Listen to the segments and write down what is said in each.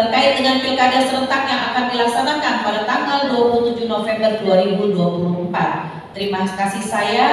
terkait dengan pilkada serentak yang akan dilaksanakan pada tanggal 27 November 2024. Terima kasih saya.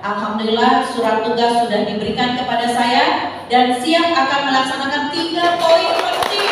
Alhamdulillah surat tugas sudah diberikan kepada saya dan siap akan melaksanakan 3 poin penting.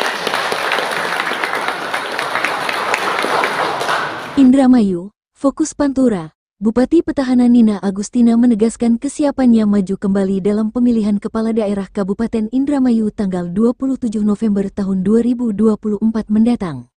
Indramayu, fokus Pantura. Bupati Petahana Nina Agustina menegaskan kesiapannya maju kembali dalam pemilihan kepala daerah Kabupaten Indramayu tanggal 27 November tahun 2024 mendatang.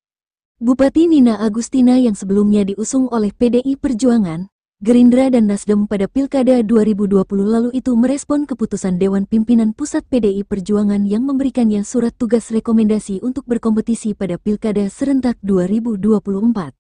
Bupati Nina Agustina yang sebelumnya diusung oleh PDI Perjuangan, Gerindra dan Nasdem pada Pilkada 2020 lalu itu merespon keputusan Dewan Pimpinan Pusat PDI Perjuangan yang memberikannya surat tugas rekomendasi untuk berkompetisi pada Pilkada serentak 2024.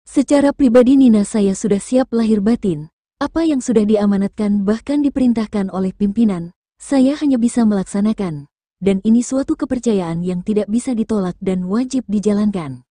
Secara pribadi Nina, saya sudah siap lahir batin. Apa yang sudah diamanatkan bahkan diperintahkan oleh pimpinan, saya hanya bisa melaksanakan. Dan ini suatu kepercayaan yang tidak bisa ditolak dan wajib dijalankan.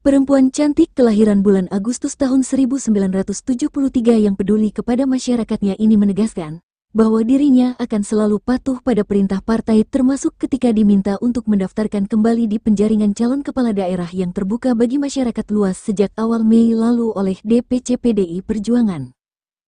Perempuan cantik kelahiran bulan Agustus tahun 1973 yang peduli kepada masyarakatnya ini menegaskan bahwa dirinya akan selalu patuh pada perintah partai termasuk ketika diminta untuk mendaftarkan kembali di penjaringan calon kepala daerah yang terbuka bagi masyarakat luas sejak awal Mei lalu oleh DPC PDI Perjuangan.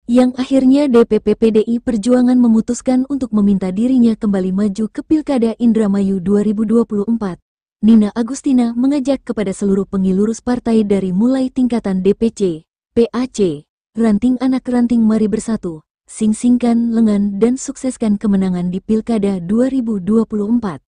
Yang akhirnya DPP PDI Perjuangan memutuskan untuk meminta dirinya kembali maju ke Pilkada Indramayu 2024. Nina Agustina mengajak kepada seluruh pengilurus partai dari mulai tingkatan DPC, PAC, ranting anak ranting mari bersatu, sing-singkan lengan dan sukseskan kemenangan di Pilkada 2024.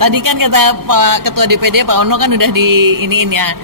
Tadi kan kata Pak Ketua DPD Pak Ono kan udah di iniin ya,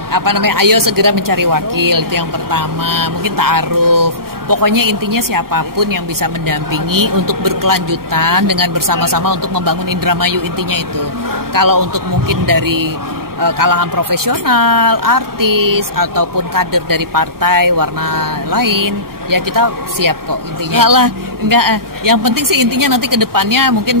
ayo segera mencari wakil, itu yang pertama, mungkin ta'aruf. Pokoknya intinya siapapun yang bisa mendampingi untuk berkelanjutan dengan bersama-sama untuk membangun Indramayu, intinya itu. Kalau untuk mungkin dari kalangan profesional, artis, ataupun kader dari partai warna lain, ya kita siap kok intinya. Enggak, yang penting sih intinya nanti ke depannya mungkin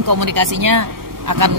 komunikasinya akan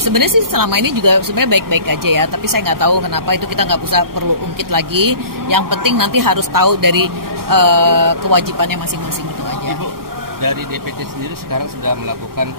sebenarnya sih selama ini juga sebenarnya baik-baik aja ya, tapi saya nggak tahu kenapa itu kita nggak usah perlu ungkit lagi. Yang penting nanti harus tahu dari kewajibannya masing-masing itu aja. Ibu, dari DPC sendiri sekarang sudah melakukan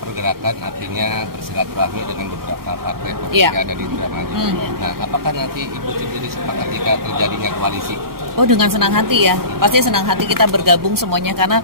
pergerakan, artinya bersilaturahmi dengan beberapa partai politik yang ada di Indramayu. Nah, apakah nanti Ibu sendiri sepakat jika terjadinya koalisi? Oh, dengan senang hati ya, pasti senang hati kita bergabung semuanya, karena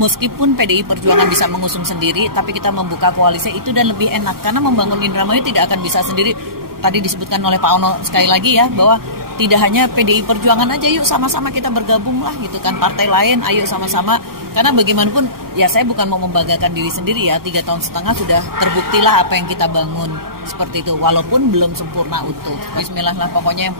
meskipun PDI Perjuangan bisa mengusung sendiri, tapi kita membuka koalisi itu dan lebih enak, karena membangun Indramayu tidak akan bisa sendiri. Tadi disebutkan oleh Pak Ono sekali lagi ya, bahwa tidak hanya PDI Perjuangan aja, yuk sama-sama kita bergabung lah gitu kan, partai lain ayo sama-sama, karena bagaimanapun ya saya bukan mau membanggakan diri sendiri ya, 3,5 tahun sudah terbuktilah apa yang kita bangun seperti itu, walaupun belum sempurna utuh. Bismillah lah, pokoknya yang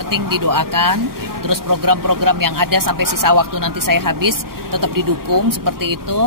penting didoakan, terus program-program yang ada sampai sisa waktu nanti saya habis tetap didukung seperti itu.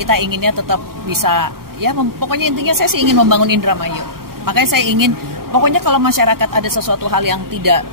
Kita inginnya tetap bisa ya, pokoknya intinya saya sih ingin membangun Indramayu. Makanya saya ingin, pokoknya kalau masyarakat ada sesuatu hal yang tidak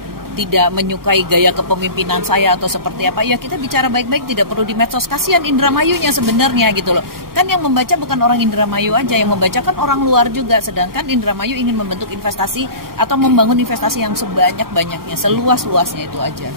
menyukai gaya kepemimpinan saya atau seperti apa, ya kita bicara baik-baik, tidak perlu di medsos. Kasihan Indramayunya sebenarnya gitu loh. Kan yang membaca bukan orang Indramayu aja, yang membaca kan orang luar juga. Sedangkan Indramayu ingin membentuk investasi atau membangun investasi yang sebanyak-banyaknya, seluas-luasnya, itu aja.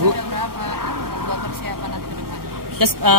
Bu,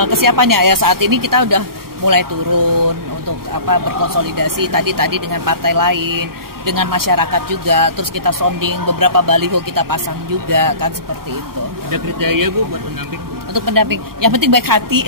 kesiapannya ya saat ini kita udah mulai turun untuk berkonsolidasi tadi dengan partai lain, dengan masyarakat juga, terus kita sounding, beberapa baliho kita pasang juga kan, seperti itu. Ada kriteria Bu buat pendamping? Untuk pendamping, yang penting baik hati.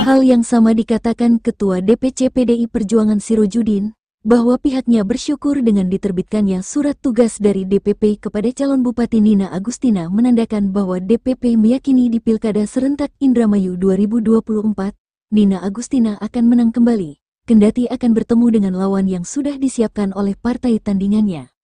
Hal yang sama dikatakan Ketua DPC PDI Perjuangan Sirojudin, bahwa pihaknya bersyukur dengan diterbitkannya surat tugas dari DPP kepada calon Bupati Nina Agustina, menandakan bahwa DPP meyakini di Pilkada Serentak Indramayu 2024, Nina Agustina akan menang kembali, kendati akan bertemu dengan lawan yang sudah disiapkan oleh partai tandingannya.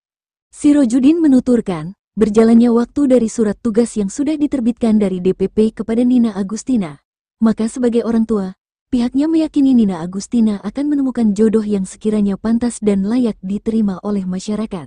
Sirojudin menuturkan, berjalannya waktu dari surat tugas yang sudah diterbitkan dari DPP kepada Nina Agustina, maka sebagai orang tua, pihaknya meyakini Nina Agustina akan menemukan jodoh yang sekiranya pantas dan layak diterima oleh masyarakat.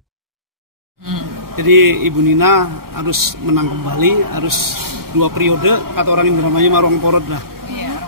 Jadi Ibu Nina harus menang kembali, harus 2 periode, kata orang Indramayu marong porot lah.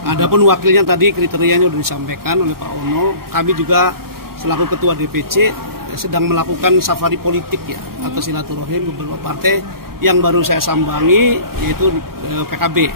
Adapun wakilnya tadi kriterianya sudah disampaikan oleh Pak Ono. Kami juga selaku Ketua DPC sedang melakukan safari politik ya, atau silaturahmi beberapa partai yang baru saya sambangi, yaitu PKB.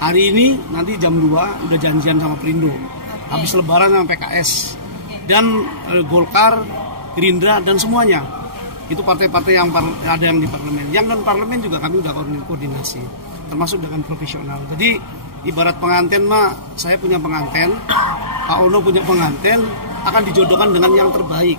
Hari ini nanti jam 2 udah janjian sama Perindo. Habis Lebaran sama PKS. dan Golkar, Gerindra dan semuanya. Itu partai-partai yang ada yang di parlemen. Yang non parlemen juga kami udah koordinasi, termasuk dengan profesional. Jadi ibarat pengantin mah, saya punya pengantin, Pak Ono punya pengantin, akan dijodohkan dengan yang terbaik.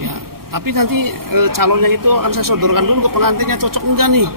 Ya, tapi nanti calonnya itu akan saya sodorkan dulu ke pengantinnya, cocok enggak nih?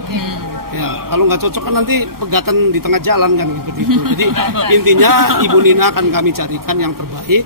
Ya, kalau nggak cocok kan nanti pegatan di tengah jalan kan seperti itu. Jadi intinya Ibu Nina akan kami carikan yang terbaik,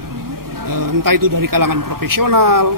entah itu dari kalangan profesional,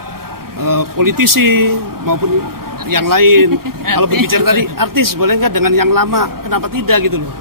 politisi maupun yang lain. Kalau berbicara tadi artis boleh nggak dengan yang lama? Kenapa tidak gitu loh?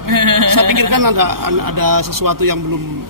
Saya pikir kan ada sesuatu yang belum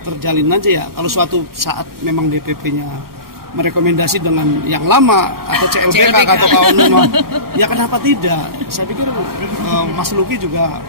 terjalin aja ya. Kalau suatu saat memang DPP-nya merekomendasi dengan yang lama atau CLBK atau kawan ya kenapa tidak? Saya pikir Mas Luki juga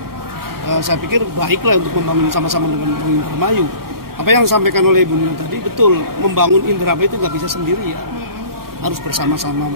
saya pikir baiklah untuk membangun sama-sama dengan Indramayu. Apa yang disampaikan oleh Ibu Nina tadi betul, membangun Indramayu itu nggak bisa sendiri ya, harus bersama-sama.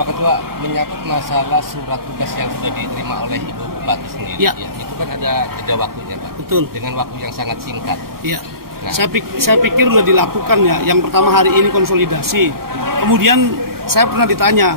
Pak Ketua, menyangkut masalah surat tugas yang sudah diterima oleh Ibu Bupati sendiri, ya, itu kan ada jeda waktunya Pak. Betul. Dengan waktu yang sangat singkat. Iya. Nah. Saya pikir sudah dilakukan ya. Yang pertama hari ini konsolidasi. Kemudian saya pernah ditanya,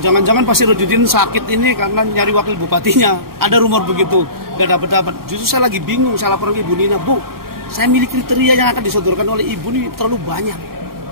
jangan-jangan Pak Sirojudin sakit ini karena nyari wakil bupatinya. Ada rumor begitu, gak dapat. Justru saya lagi bingung, saya lapor ke Ibu Nina, Bu, saya milih kriteria yang akan disodorkan oleh Ibu ini terlalu banyak.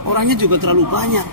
Orangnya juga terlalu banyak.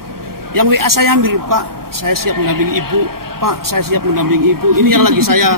Yang WA saya ambil, Pak, saya siap mendampingi Ibu. Pak, saya siap mendampingi Ibu. Ini yang lagi saya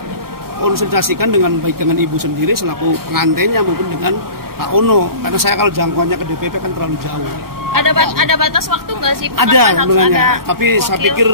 konsultasikan dengan baik dengan Ibu sendiri selaku pengantinnya maupun dengan Pak Ono, karena saya kalau jangkauannya ke DPP kan terlalu jauh. Ada batas waktu nggak sih? Ada sebenarnya, tapi saya pikir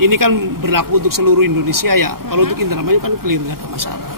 ini kan berlaku untuk seluruh Indonesia ya. Kalau untuk Indramayu kan clear, nggak ada masalah.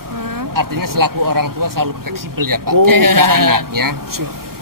Artinya selaku orang tua selalu fleksibel ya Pak, jika anaknya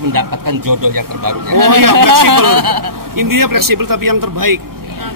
mendapatkan jodoh yang terbarunya. Oh iya, fleksibel. Intinya fleksibel tapi yang terbaik.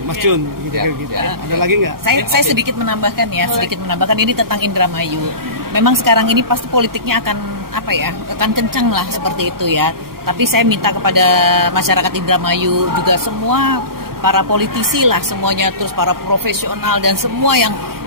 Mas Jun, gitu. Ada lagi nggak? Saya sedikit menambahkan ya, ini tentang Indramayu. Memang sekarang ini pasti politiknya akan kencang lah seperti itu ya. Tapi saya minta kepada masyarakat Indramayu juga semua para politisi lah semuanya, terus para profesional dan semua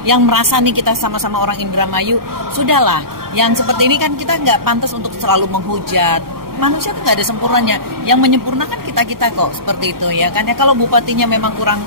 yang merasa nih kita sama-sama orang Indramayu, sudahlah. Yang seperti ini kan kita nggak pantas untuk selalu menghujat. Manusia itu nggak ada sempurnanya. Yang menyempurnakan kita kok seperti itu ya kan ya. Kalau bupatinya memang kurang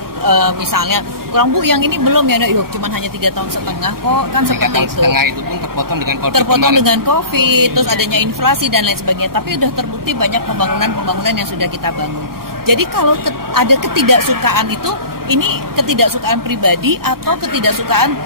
misalnya kurang Bu yang ini belum ya, yuk cuman hanya 3 tahun setengah kok kan seperti itu. 3 tahun setengah itu pun terpotong dengan COVID, terus adanya inflasi dan lain sebagainya. Tapi udah terbukti banyak pembangunan yang sudah kita bangun. Jadi kalau ada ketidaksukaan itu, ini ketidaksukaan pribadi atau ketidaksukaan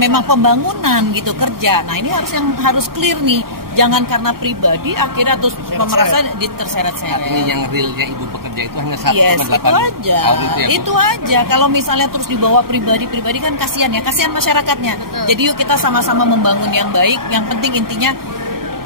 memang pembangunan gitu kerja. Nah ini harus clear nih. Jangan karena pribadi akhirnya terus merasa terseret-seret. Ini yang realnya Ibu bekerja itu hanya 1,8 itu aja. Kalau misalnya terus dibawa pribadi kan kasihan masyarakatnya. Betul. Jadi yuk kita sama-sama membangun yang baik. Yang penting intinya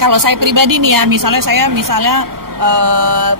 kalau saya pribadi nih ya, saya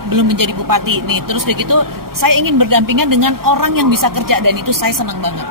belum menjadi bupati nih, terus kayak gitu saya ingin berdampingan dengan orang yang bisa kerja dan itu saya senang banget.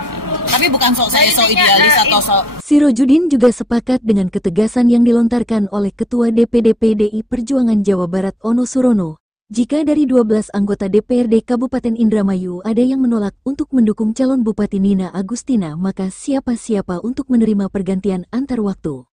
Tapi bukan saya idealis atau Sirojudin juga sepakat dengan ketegasan yang dilontarkan oleh Ketua DPD PDI Perjuangan Jawa Barat Ono Surono. Jika dari 12 anggota DPRD Kabupaten Indramayu ada yang menolak untuk mendukung calon Bupati Nina Agustina, maka siapa-siapa untuk menerima pergantian antar waktu.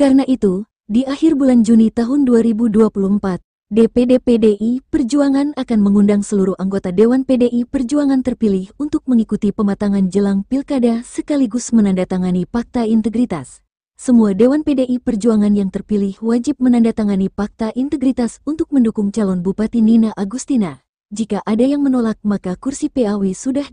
Karena itu, di akhir bulan Juni tahun 2024, DPD PDI Perjuangan akan mengundang seluruh anggota Dewan PDI Perjuangan terpilih untuk mengikuti pematangan jelang Pilkada sekaligus menandatangani Fakta Integritas. Semua Dewan PDI Perjuangan yang terpilih wajib menandatangani Fakta Integritas untuk mendukung calon Bupati Nina Agustina. Jika ada yang menolak maka kursi PAW sudah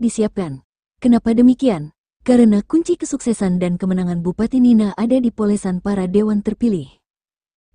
disiapkan. Kenapa demikian? Karena kunci kesuksesan dan kemenangan Bupati Nina ada di polesan para Dewan terpilih.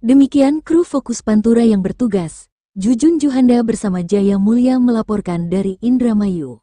Demikian kru Fokus Pantura yang bertugas. Jujun Juhanda bersama Jaya Mulia melaporkan dari Indramayu.